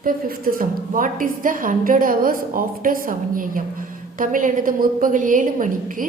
இப்போ fifth some, what is the 100 hours after 7 AM? Tamil என்னது? முற்பகல் 7 மணிக்கு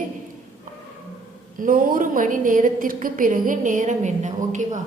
100 மணி நேரத்திற்கு பிறகு நேரம் என்ன? ஓகேவா?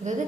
அதாவது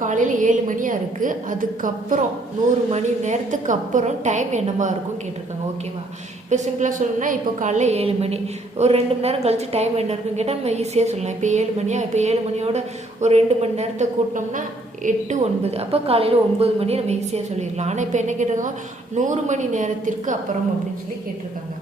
காலையில் 7 மணியாக இருக்குது, அதுக்கப்புறம் 100 மணி நேரத்துக்கு அப்புறம் டைம் என்னவா இருக்கும்னு கேட்டிருக்காங்க. ஓகேவா? இப்போ சிம்பிளாக சொல்லணும்னா, இப்போ காலைல 7 மணி, ஒரு 2 மணி நேரம் கழிச்சு டைம் என்ன இருக்குன்னு கேட்டால் நம்ம ஈஸியாக சொல்லலாம். இப்போ 7 மணியா, இப்போ 7 மணியோட ஒரு 2 மணி நேரத்தை கூட்டினோம்னா 8, 9, அப்போ காலையில் 9 மணி நம்ம ஈஸியாக சொல்லிடலாம். ஆனால் இப்போ என்ன கேட்டிருக்காங்க? 100 மணி நேரத்திற்கு அப்புறம் அப்படின்னு சொல்லி கேட்டிருக்காங்க.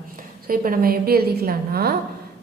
ஸோ இப்போ நம்ம எப்படி எழுதிக்கலாம்னா,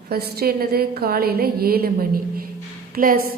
ஃபஸ்ட்டு என்னது? காலையில் 7 மணி ப்ளஸ்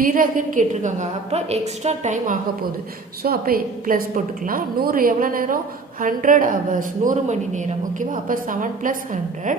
பிறகுன்னு கேட்டிருக்காங்க, அப்போ எக்ஸ்ட்ரா டைம் ஆக போகுது. ஸோ அப்போ ப்ளஸ் போட்டுக்கலாம். 100 எவ்வளோ நேரம்? 100 hours, 100 மணி நேரம். ஓகேவா? அப்போ 7 + 100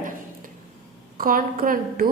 கான்க்ரண்ட் டு,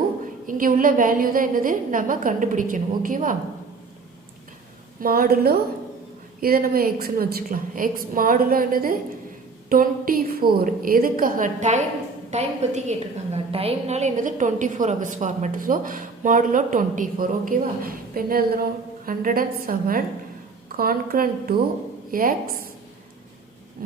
இங்கே உள்ள வேல்யூ தான் என்னது நம்ம கண்டுபிடிக்கணும். ஓகேவா? மாடுலோ, இதை நம்ம எக்ஸ்ன்னு வச்சுக்கலாம். எக்ஸ் மாடுலோ என்னது? 24. எதுக்காக? டைம் பற்றி கேட்டிருக்காங்க. டைம்னால என்னது? 24 hours ஃபார்மேட். So modulo 24. ஓகேவா? இப்போ என்ன எழுதுகிறோம்? 107 கான்க்ரண்ட் டு எக்ஸ்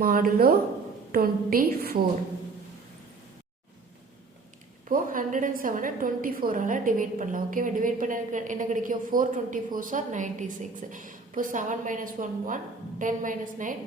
மாடுலோ 24. இப்போது 107 24ஆல் டிவைட் பண்ணலாம். ஓகேவா? டிவைட் பண்ண என்ன கிடைக்கும்? 4 24s are 96. இப்போ 7 - 1 1, 10 - 9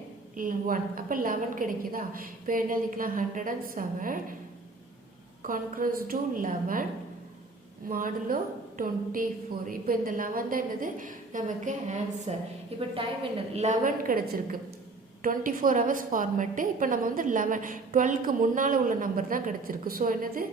1, அப்போ 11 கிடைக்குதா? இப்போ என்ன எழுதிக்கலாம்? 107 கான்க்ரஸ் டு 11 மாடுலோ 24. இப்போ இந்த 11 தான் என்னது நமக்கு ஆன்சர். இப்போ டைம் என்ன? 11 கிடச்சிருக்கு. 24 hours ஃபார்மேட்டு. இப்போ நம்ம வந்து 12க்கு முன்னால் உள்ள நம்பர் தான் கிடச்சிருக்கு. ஸோ என்னது?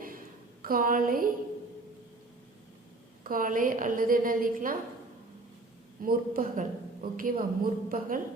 காலை அல்லது என்ன எழுதிக்கலாம்? முற்பகல். ஓகேவா? முற்பகல்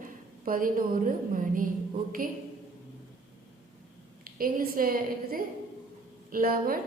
11 மணி. ஓகே, இங்கிலீஷில் என்னது? 11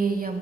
AM.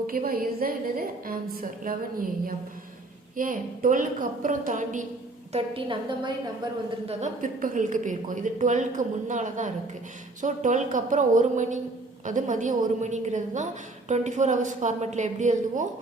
ஓகேவா? இதுதான் என்னது ஆன்சர், 11 AM. ஏன் 12க்கு அப்புறம் தாண்டி 13 அந்த மாதிரி நம்பர் வந்திருந்தால் தான் பிற்பகலுக்கு போயிருக்கும். இது 12க்கு முன்னால் தான் இருக்குது. ஸோ 12க்கு அப்புறம் 1 மணி, அது மதியம் 1 மணிங்கிறது தான் 24 hours ஃபார்மேட்டில் எப்படி எழுதுவோம்?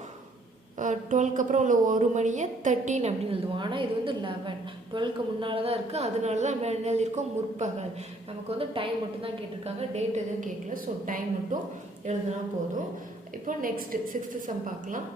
12க்கு அப்புறம் உள்ள 1 மணியை 13 அப்படின்னு எழுதுவோம். ஆனால் இது வந்து 11, 12க்கு முன்னால் தான் இருக்குது. அதனால தான் நம்ம என்ன எழுதியிருக்கோம்? முற்பகல். நமக்கு வந்து டைம் மட்டும் தான் கேட்டிருக்காங்க, டேட் எதுவும் கேட்கல. ஸோ டைம் மட்டும் எழுதுனா போதும். இப்போ நெக்ஸ்ட்டு 6th சம் பார்க்கலாம்.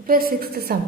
இப்போ 6th சம்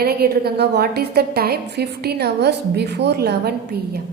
என்ன கேட்டிருக்காங்க? What is the time 15 hours before 11 PM?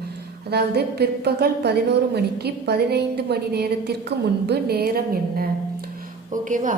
அதாவது பிற்பகல் 11 மணிக்கு 15 மணி நேரத்திற்கு முன்பு நேரம் என்ன? ஓகேவா?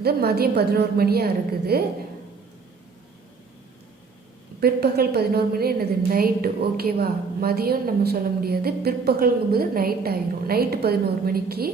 இது மதியம் 11 மணியாக இருக்குது. பிற்பகல் 11 மணி என்னது? நைட்டு. ஓகேவா? மதியம் நம்ம சொல்ல முடியாது, பிற்பகல்ங்கும்போது நைட் ஆயிரும். நைட்டு 11 மணிக்கு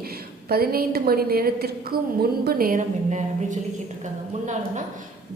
15 மணி நேரத்திற்கு முன்பு நேரம் என்ன அப்படின்னு சொல்லி கேட்டிருக்காங்க. முன்னாலனா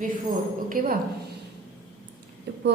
பிஃபோர். ஓகேவா? இப்போ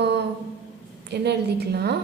என்ன எழுதிக்கலாம்?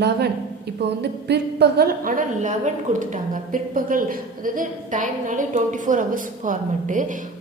11. இப்போ வந்து பிற்பகல், ஆனால் 11 கொடுத்துட்டாங்க. பிற்பகல் அதாவது டைம்னாலே 24 hours ஃபார்மேட்டு.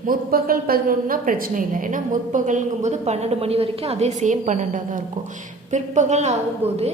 முற்பகல் 11னா பிரச்சனை இல்லை, ஏன்னா முற்பகல்ங்கும்போது 12 மணி வரைக்கும் அதே சேம் 12ஆக தான் இருக்கும். பிற்பகல் ஆகும்போது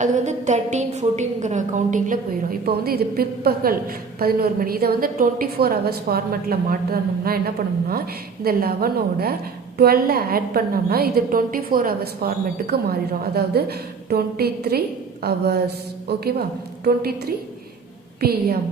அது வந்து 13, 14ங்கிற கவுண்டிங்கில் போயிடும். இப்போ வந்து இது பிற்பகல் 11 மணி. இதை வந்து 24 hours ஃபார்மேட்டில் மாற்றணும்னா என்ன பண்ணணும்னா, இந்த 11ஓட 12 ஆட் பண்ணோம்னா இது 24 hours ஃபார்மேட்டுக்கு மாறிடும். அதாவது 23 hours. ஓகேவா? 23 PM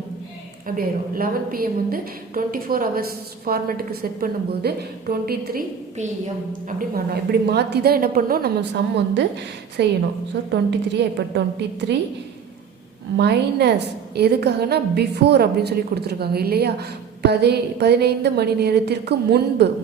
அப்படி ஆயிரும். 11 PM வந்து 24 hours ஃபார்மேட்டுக்கு செட் பண்ணும்போது 23 PM அப்படி மாறணும். இப்படி மாற்றி தான் என்ன பண்ணணும்? நம்ம சம் வந்து செய்யணும். ஸோ 23, இப்போ 23 மைனஸ் எதுக்காகனா பிஃபோர் அப்படின்னு சொல்லி கொடுத்துருக்காங்க இல்லையா? 15 மணி நேரத்திற்கு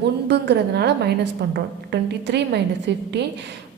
முன்புங்கிறதுனால மைனஸ் பண்ணுறோம். 23 - 15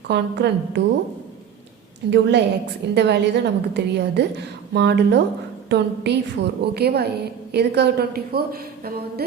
கான்க்ரண்ட் டு, இங்கே உள்ள எக்ஸ் இந்த வேல்யூ தான் நமக்கு தெரியாது, மாடுலோ 24. ஓகேவா? எதுக்காக 24? நம்ம வந்து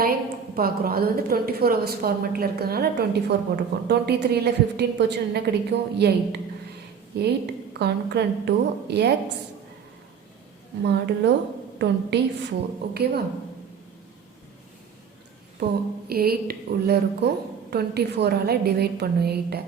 டைம் பார்க்குறோம். அது வந்து 24 hours ஃபார்மேட்டில் இருக்கிறதுனால 24 போட்டிருக்கோம். 23ல் 15 போச்சுன்னு என்ன கிடைக்கும்? 8 கான்க்ரண்ட் டு எக்ஸ் மாடுலோ 24. ஓகேவா? இப்போது 8 உள்ளே இருக்கும், 24ஆல் டிவைட் பண்ணும் 8.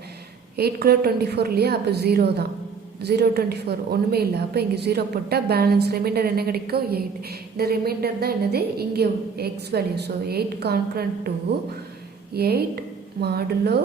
8குள்ளே 24 இல்லையா? அப்போ 0 தான். 0 24 ஒன்றுமே இல்லை. அப்போ இங்கே 0 போட்டால் பேலன்ஸ் ரிமைண்டர் என்ன கிடைக்கும்? 8. இந்த ரிமைண்டர் தான் என்னது? இங்கே x value. So 8 congruent to 8 modulo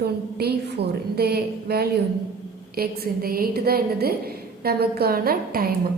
24. இந்த வேல்யூ எக்ஸ், இந்த 8 தான் என்னது நமக்கான டைமு.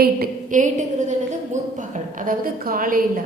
8ங்கிறது என்னது முற்பகல், அதாவது காலையில்,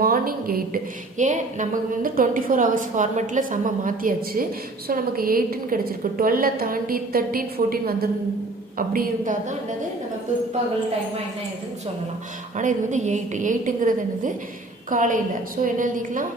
மார்னிங் 8. ஏன் நமக்கு வந்து 24 ஹவர்ஸ் ஃபார்மேட்டில் செம்ம மாற்றியாச்சு. ஸோ நமக்கு 8ன்னு கிடச்சிருக்கு. 12 தாண்டி 13 14 வந்து அப்படி இருந்தால் தான் என்னது நம்ம பிற்பகல் டைமாக என்ன ஏதுன்னு சொல்லலாம். ஆனால் இது வந்து 8ங்கிறது என்னது காலையில். ஸோ என்ன எழுதிக்கலாம்,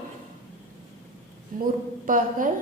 முற்பகல்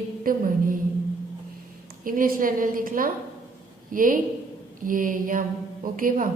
8 மணி. இங்கிலீஷில் என்ன எழுதிக்கலாம், 8 AM. ஓகேவா,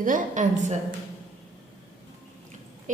இது ஆன்சர்.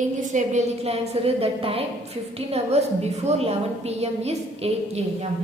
இங்கிலீஷில் எப்படி எழுதிக்கலாம் answer, the time 15 hours before 11 PM is 8 AM.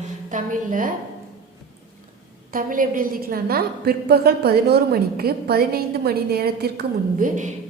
Tamil எப்படி எழுதிக்கலாம்னா, பிற்பகல் 11 மணிக்கு 15 மணி நேரத்திற்கு முன்பு,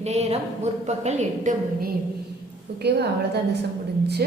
நேரம் முற்பகல் 8 மணி. ஓகேவா, அவ்வளோதான் லெசன் முடிஞ்சுச்சு.